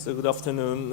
So good afternoon,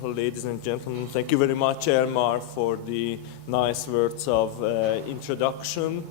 ladies and gentlemen. Thank you very much, Elmar, for the nice words of introduction.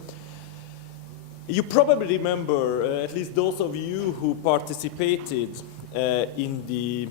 You probably remember, at least those of you who participated in the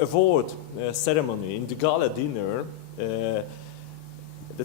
award ceremony, in the gala dinner, that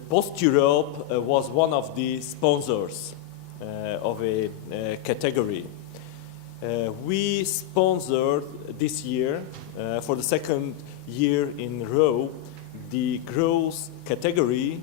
Post Europe was one of the sponsors of a category. We sponsored this year, for the second year in a row, the growth category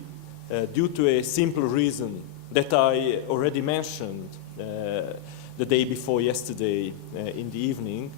due to a simple reason that I already mentioned the day before yesterday in the evening.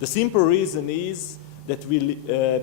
The simple reason is that we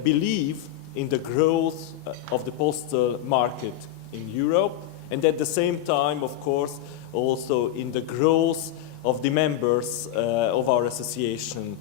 believe in the growth of the postal market in Europe, and at the same time, of course, also in the growth of the members of our association.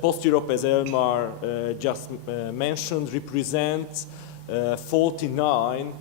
Post Europe, as Elmar just mentioned, represents 49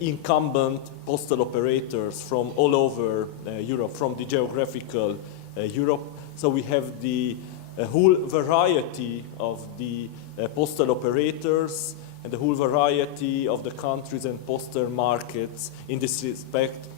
incumbent postal operators from all over Europe, from the geographical Europe. So we have the whole variety of the postal operators and the whole variety of the countries and postal markets in this respect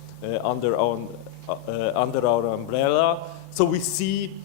under our umbrella. So we see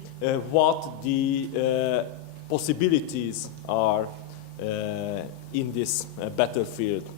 what the possibilities are in this battlefield,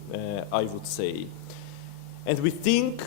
I would say. And we think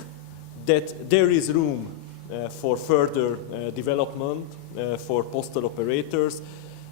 that there is room for further development for postal operators.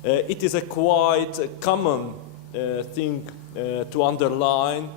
It is a quite common thing to underline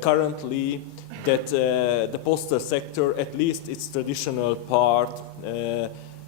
currently that the postal sector, at least its traditional part,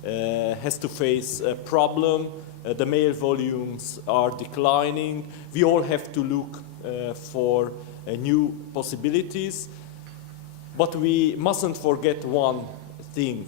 has to face a problem. The mail volumes are declining. We all have to look for new possibilities. But we mustn't forget one thing.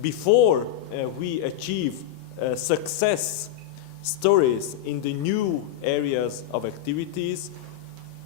Before we achieve success stories in the new areas of activities,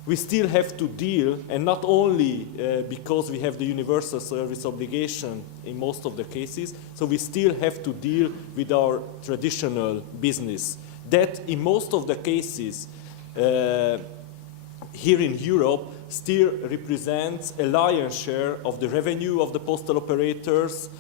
we still have to deal, and not only because we have the universal service obligation in most of the cases, so we still have to deal with our traditional business. That, in most of the cases here in Europe, still represents a lion's share of the revenue of the postal operators,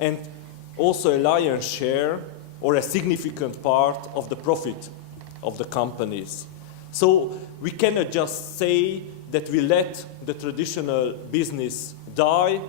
and also a lion's share, or a significant part, of the profit of the companies. So we cannot just say that we let the traditional business die.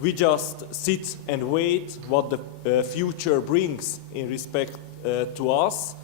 We just sit and wait what the future brings in respect to us,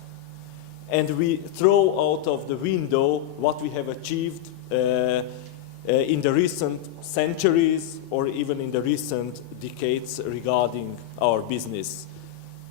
and we throw out of the window what we have achieved in the recent centuries or even in the recent decades regarding our business.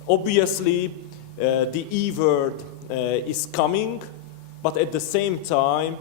Obviously, the E-word is coming, but at the same time,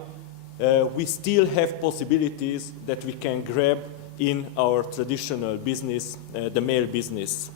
we still have possibilities that we can grab in our traditional business, the mail business.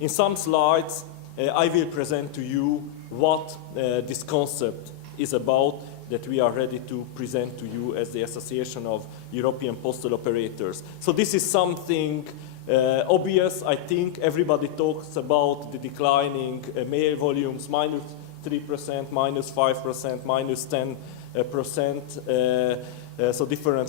In some slides, I will present to you what this concept is about that we are ready to present to you as the Association of European Postal Operators. So this is something obvious. I think everybody talks about the declining mail volumes, minus 3%, minus 5%, minus 10%, so different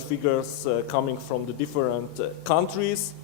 figures coming from the different countries.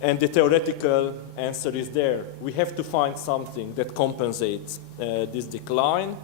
And the theoretical answer is there. We have to find something that compensates this decline.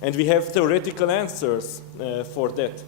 And we have theoretical answers for that.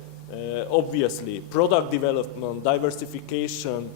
Obviously, product development, diversification,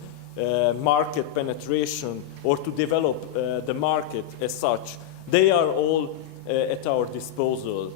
market penetration, or to develop the market as such. They are all at our disposal.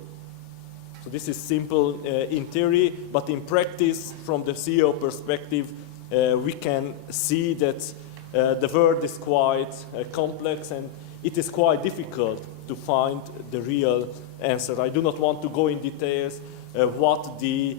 So this is simple in theory, but in practice, from the CEO perspective, we can see that the world is quite complex, and it is quite difficult to find the real answer. I do not want to go in details what the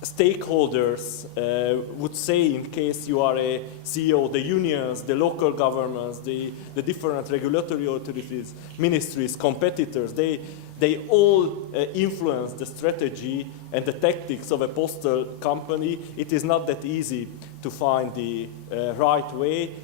stakeholders would say in case you are a CEO, the unions, the local governments, the different regulatory authorities, ministries, competitors, they all influence the strategy and the tactics of a postal company. It is not that easy to find the right way.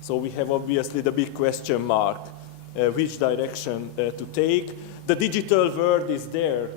So we have obviously the big question mark, which direction to take. The digital world is there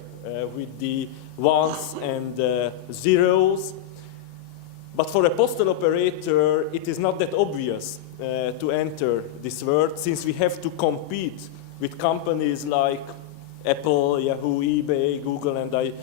with the ones and zeros. But for a postal operator, it is not that obvious to enter this world, since we have to compete with companies like Apple, Yahoo, eBay, Google, and I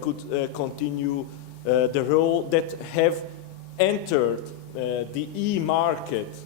could continue the role that have entered the e-market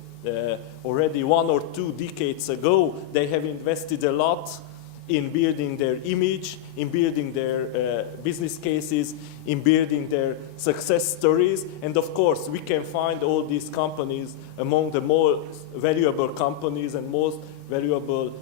already 1 or 2 decades ago. They have invested a lot in building their image, in building their business cases, in building their success stories. And of course, we can find all these companies among the most valuable companies and most valuable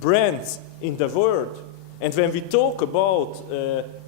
brands in the world. And when we talk about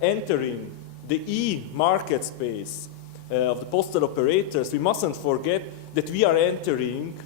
entering the e-market space of the postal operators, we mustn't forget that we are entering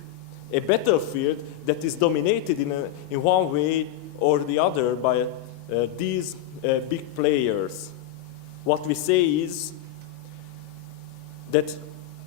a battlefield that is dominated in one way or the other by these big players. What we say is that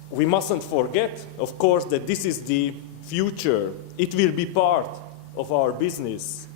we mustn't forget, of course, that this is the future. It will be part of our business.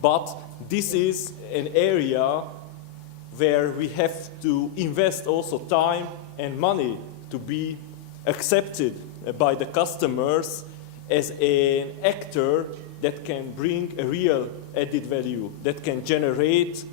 But this is an area where we have to invest also time and money to be accepted by the customers as an actor that can bring a real added value, that can generate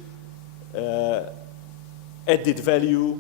added value.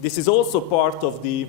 This is also part of the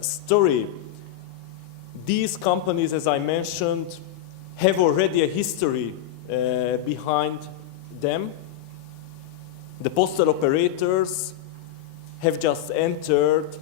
story. These companies, as I mentioned, have already a history behind them. The postal operators have just entered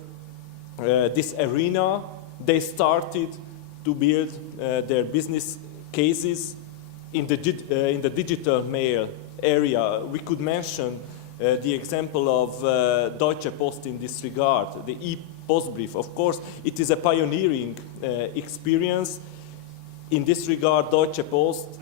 this arena. They started to build their business cases in the digital mail area. We could mention the example of Deutsche Post in this regard, the e-postbrief. Of course, it is a pioneering experience. In this regard, Deutsche Post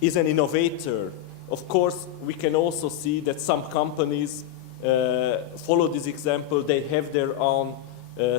is an innovator. Of course, we can also see that some companies follow this example. They have their own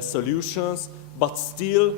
solutions, but still,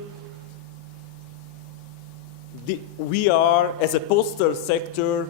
we are, as a postal sector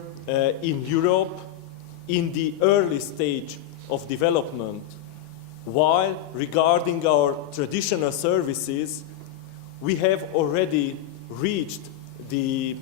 in Europe, in the early stage of development, while regarding our traditional services, we have already reached the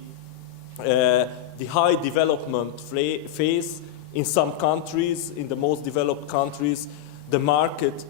high development phase. In some countries, in the most developed countries, the market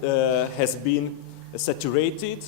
has been saturated,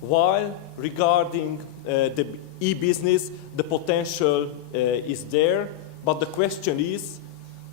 while regarding the e-business, the potential is there. But the question is,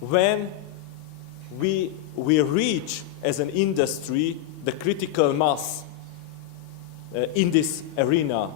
when we reach, as an industry, the critical mass in this arena.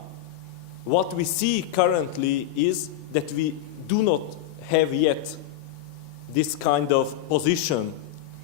What we see currently is that we do not have yet this kind of position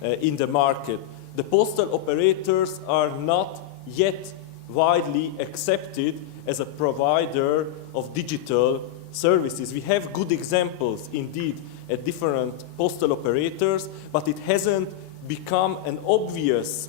in the market. The postal operators are not yet widely accepted as a provider of digital services. We have good examples, indeed, at different postal operators, but it hasn't become an obvious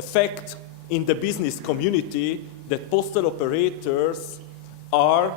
fact in the business community that postal operators are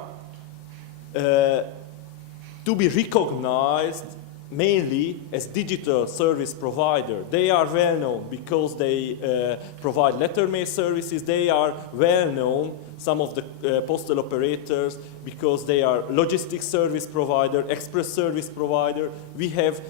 to be recognized mainly as digital service provider. They are well known because they provide letter mail services. They are well known, some of the postal operators, because they are logistics service provider, express service provider. We have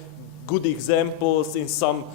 good examples in some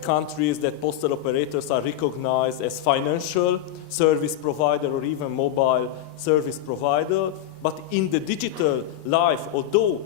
countries that postal operators are recognized as financial service provider or even mobile service provider. But in the digital life, although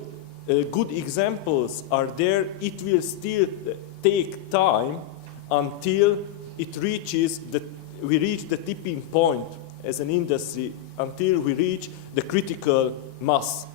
good examples are there, it will still take time until we reach the tipping point as an industry, until we reach the critical mass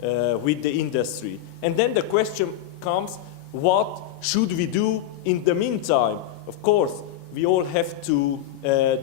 with the industry. And then the question comes, what should we do in the meantime? Of course, we all have to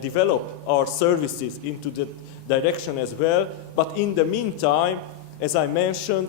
develop our services into that direction as well, but in the meantime, as I mentioned,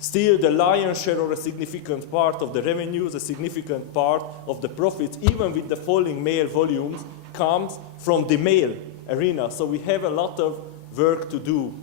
Still, the lion's share or a significant part of the revenues, a significant part of the profits, even with the falling mail volumes, comes from the mail arena. So we have a lot of work to do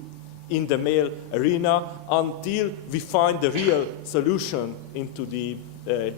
in the mail arena until we find the real solution into the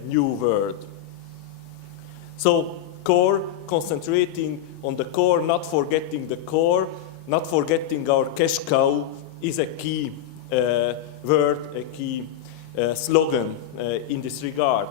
new world. So core, concentrating on the core, not forgetting the core, not forgetting our cash cow is a key word, a key slogan in this regard.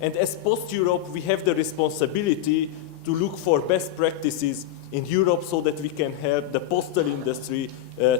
And as post-Europe, we have the responsibility to look for best practices in Europe so that we can help the postal industry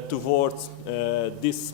towards this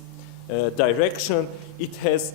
direction. It has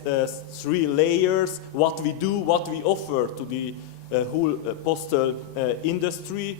3 layers: what we do, what we offer to the whole postal industry.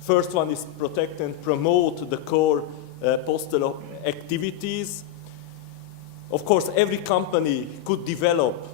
First one is protect and promote the core postal activities. Of course, every company could develop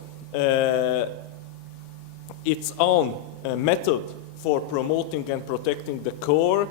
its own method for promoting and protecting the core.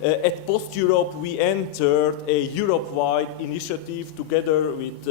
At Post-Europe, we entered a Europe-wide initiative together with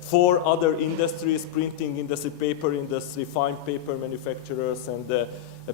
4 other industries: printing industry, paper industry, fine paper manufacturers, and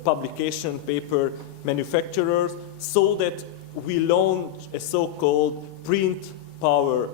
publication paper manufacturers, so that we launched a so-called print power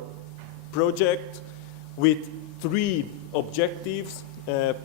project with 3 objectives.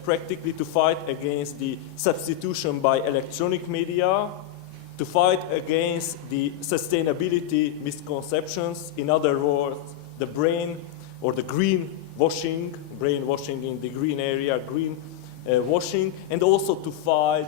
Practically to fight against the substitution by electronic media, to fight against the sustainability misconceptions, in other words, the brain or the greenwashing, brainwashing in the green area, green washing, and also to fight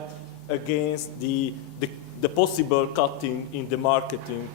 against the possible cutting in the marketing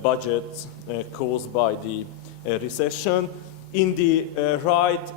budgets caused by the recession. In the right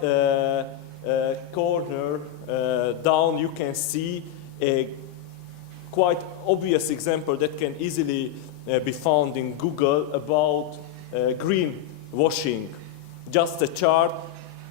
corner down, you can see a quite obvious example that can easily be found in Google about greenwashing. Just a chart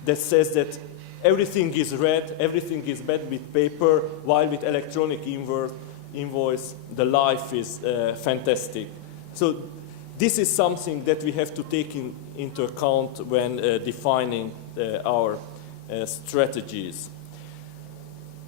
that says that everything is red, everything is bad with paper, while with electronic invoice the life is fantastic. So this is something that we have to take into account when defining our strategies.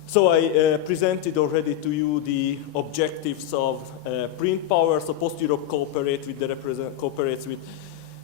So I presented already to you the objectives of print power. So Post-Europe cooperates with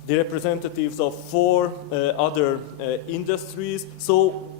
the representatives of 4 other industries, so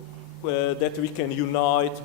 that we can unite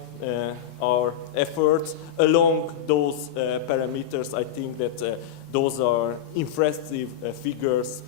our efforts along those parameters. I think that those are impressive figures.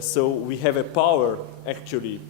So we have a power actually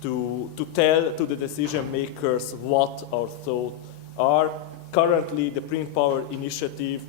to tell to the decision makers what our thoughts are. Currently, the Print Power Initiative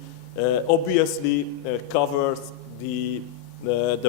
obviously covers the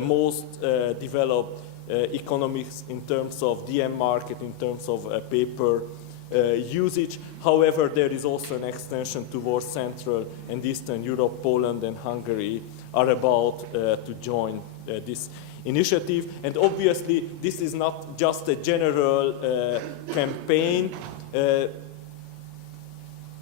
most developed economies in terms of DM market, in terms of paper usage. However, there is also an extension towards Central and Eastern Europe. Poland and Hungary are about to join this initiative. And obviously, this is not just a general campaign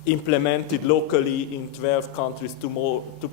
implemented locally in 12 countries to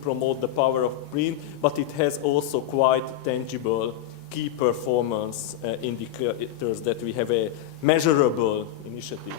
promote the power of print, but it has also quite tangible key performance indicators that we have a measurable initiative.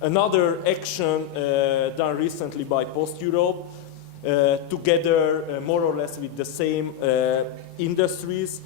Another action done recently by Post-Europe, together more or less with the same industries,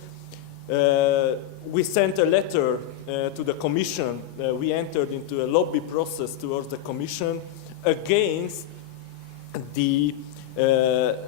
we sent a letter to the Commission. We entered into a lobby process towards the Commission against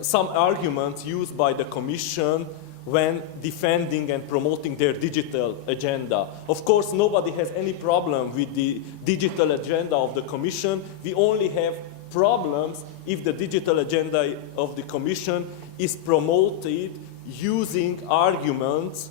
some arguments used by the Commission when defending and promoting their digital agenda. Of course, nobody has any problem with the digital agenda of the Commission. We only have problems if the digital agenda of the Commission is promoted using arguments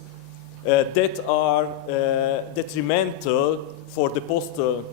that are detrimental for the postal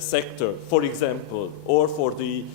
sector, for example, or for the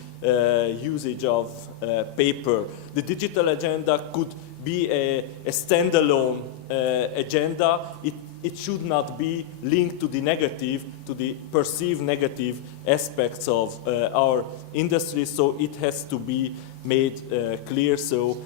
usage of paper. The digital agenda could be a standalone agenda. It should not be linked to the negative, to the perceived negative aspects of our industry, so it has to be made clear. So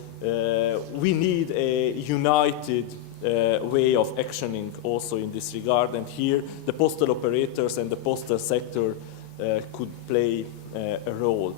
we need a united way of actioning also in this regard, and here the postal operators and the postal sector could play a role.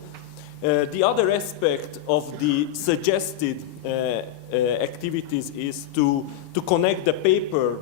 The other aspect of the suggested activities is to connect the paper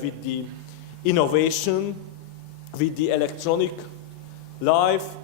with the innovation, with the electronic life.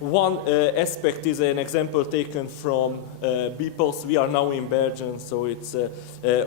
One aspect is an example taken from bpost. We are now in Belgium, so it's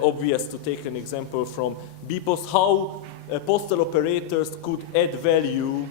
obvious to take an example from bpost, how postal operators could add value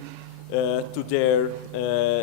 to their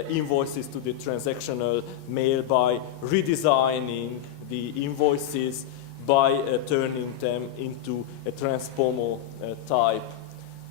invoices, to the transactional mail, by redesigning the invoices, by turning them into a transpomo type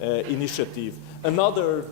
initiative. Another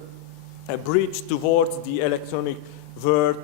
bridge towards the electronic world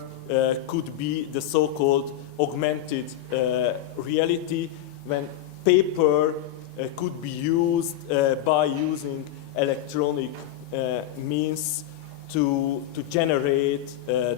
could be the so-called augmented reality, when paper could be used by using electronic means to generate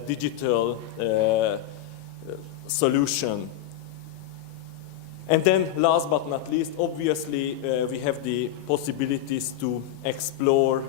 digital solution. And then, last but not least, obviously, we have the possibilities to explore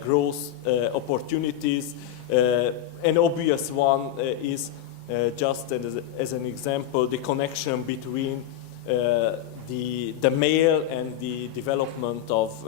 growth opportunities. An obvious one is, just as an example, the connection between the mail and the development of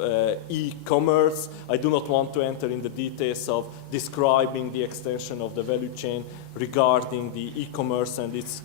e-commerce. I do not want to enter in the details of describing the extension of the value chain regarding the e-commerce and its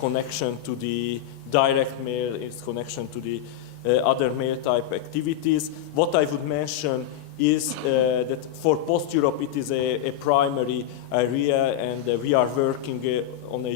connection to the direct mail, its connection to the other mail type activities. What I would mention is that for Post Europe it is a primary area, and we are working on a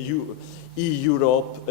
e-Europe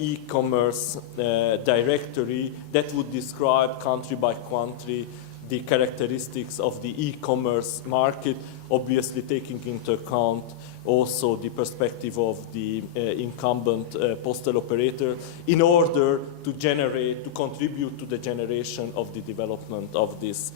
e-commerce directory that would describe country by country the characteristics of the e-commerce market, obviously taking into account also the perspective of the incumbent postal operator, in order to contribute to the generation of the development of this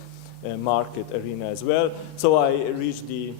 market arena as well. So I reached the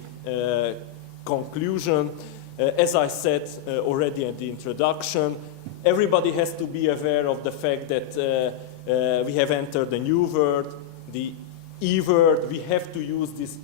conclusion. As I said already in the introduction, everybody has to be aware of the fact that we have entered a new world, the e-world. We have to use these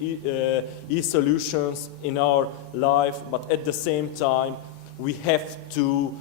e-solutions in our life, but at the same time, we have to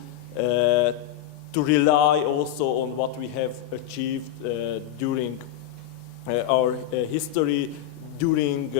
rely also on what we have achieved during our history, during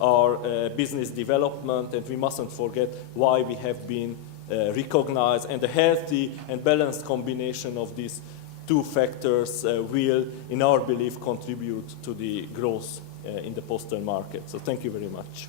our business development, and we mustn't forget why we have been recognized, and a healthy and balanced combination of these two factors will, in our belief, contribute to the growth in the postal market. So thank you very much.